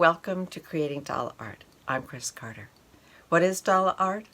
Welcome to Creating Dala Art. I'm Chris Carter. What is Dala Art?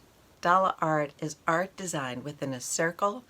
Dala Art is art designed within a circle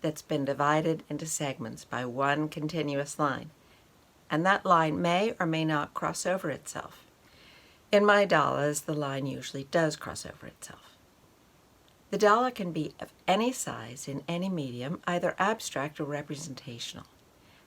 that's been divided into segments by one continuous line, and that line may or may not cross over itself. In my Dalas, the line usually does cross over itself. The Dala can be of any size in any medium, either abstract or representational.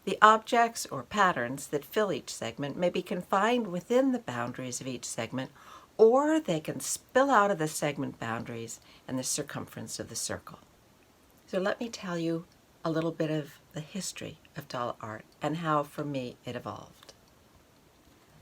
The objects or patterns that fill each segment may be confined within the boundaries of each segment, or they can spill out of the segment boundaries and the circumference of the circle. So let me tell you a little bit of the history of Dala art and how, for me, it evolved.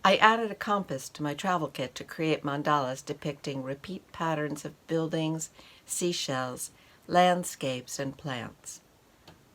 I added a compass to my travel kit to create mandalas depicting repeat patterns of buildings, seashells, landscapes, and plants.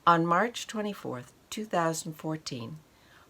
On March 24th, 2014,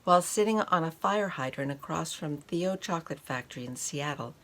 while sitting on a fire hydrant across from Theo Chocolate Factory in Seattle,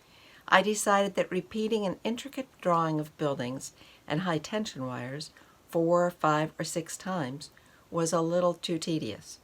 I decided that repeating an intricate drawing of buildings and high-tension wires 4, 5, or 6 times was a little too tedious.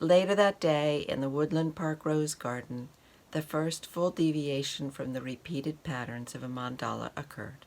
Later that day, in the Woodland Park Rose Garden, the first full deviation from the repeated patterns of a mandala occurred.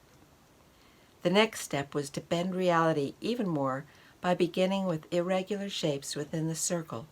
The next step was to bend reality even more by beginning with irregular shapes within the circle,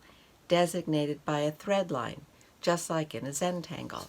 designated by a thread line, just like in a Zentangle.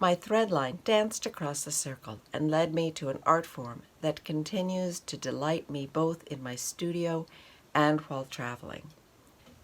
My thread line danced across the circle and led me to an art form that continues to delight me both in my studio and while traveling.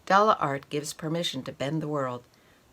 Dala art gives permission to bend the world,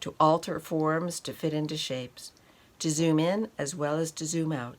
to alter forms to fit into shapes, to zoom in as well as to zoom out,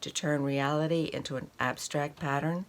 to turn reality into an abstract pattern,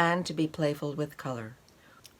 and to be playful with color.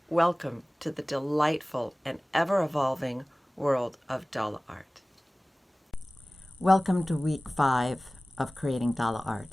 Welcome to the delightful and ever-evolving world of Dala art. Welcome to week 5 of Creating Dala Art.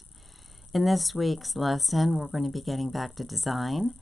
In this week's lesson, we're going to be getting back to design,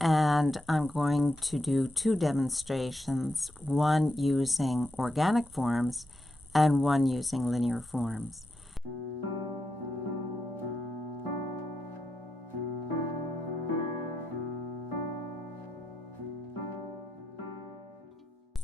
and I'm going to do 2 demonstrations, one using organic forms and one using linear forms.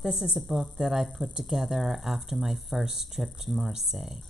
This is a book that I put together after my first trip to Marseille.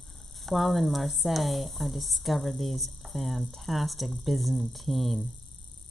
While in Marseille, I discovered these fantastic Byzantine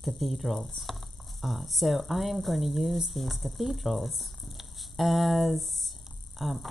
cathedrals. So I am going to use these cathedrals as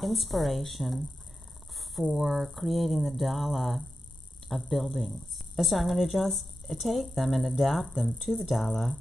inspiration for creating the Dala of buildings. So I'm going to just take them and adapt them to the Dala,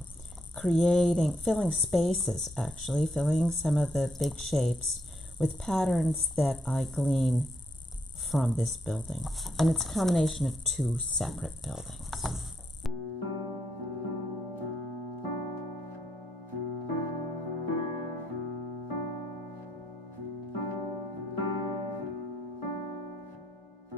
filling spaces, actually, filling some of the big shapes with patterns that I glean from this building. And it's a combination of 2 separate buildings.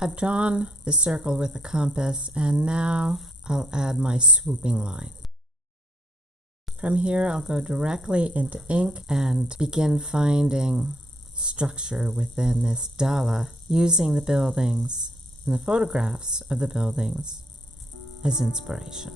I've drawn the circle with a compass, and now I'll add my swooping line. From here, I'll go directly into ink and begin finding structure within this Dala, using the buildings and the photographs of the buildings as inspiration.